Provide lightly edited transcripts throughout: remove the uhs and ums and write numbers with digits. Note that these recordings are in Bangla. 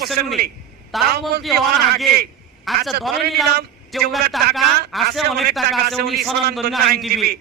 করছেন উনি, তাও মন্ত্রী হওয়ার আগে আচ্ছা ধরে নিলাম যে ওনার টাকা আছে, অনেক টাকা আছে, উনি স্বনামধন্য আইনজীবী।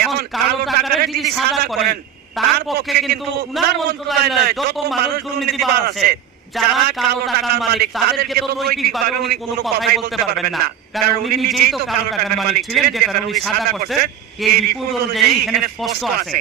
এখন কালো টাকার যদি সাজা করেন, তার পক্ষে কিন্তু উনার মন্ত্রণালয়ে যত মানুষ দুর্নীতিবাজ আছে, যারা কালো টাকার মালিক, তাদেরকে তো নৈতিকভাবে উনি কোনো কথাই বলতে পারবেন না, কারণ উনি নিজেই তো কালো টাকার মালিক ছিলেন, যেটা উনি সাজা করছে এই রিপোর্ট অনুযায়ী এখানে স্পষ্ট আছে।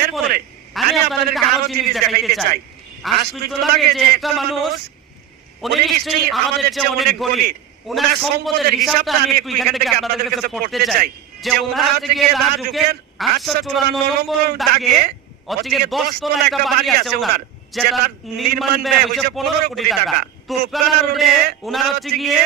এরপরে আমি আপনাদেরকে আরো জিনিস দেখাইতে চাই। আশ্চর্য লাগে যে একটা মানুষ, উনি নিশ্চয়ই আমাদের চেয়ে অনেক গরিব, ওনার সম্পদের হিসাবটা আমি একটু এখান থেকে আপনাদের কাছে পড়তে চাই। যে ওনার হচ্ছে গিয়ে রাজুকের 854 নম্বর দাগে হচ্ছে গিয়ে 10 তলা একটা বাড়ি আছে ওনার, যেটার নির্মাণ ব্যয় হয়েছে 15 কোটি টাকা। তোপখানা রোডে ওনার হচ্ছে গিয়ে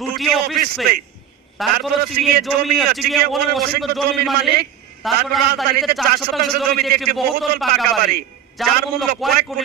2টি অফিস স্পেস, তারপর হচ্ছে গিয়ে জমি হচ্ছে গিয়ে 19% জমির মালিক, তারপর রাজধানীতে 4 শতাংশ জমিতে একটি বহুতল পাকা বাড়ি, যার মূল্য কয়েক কোটি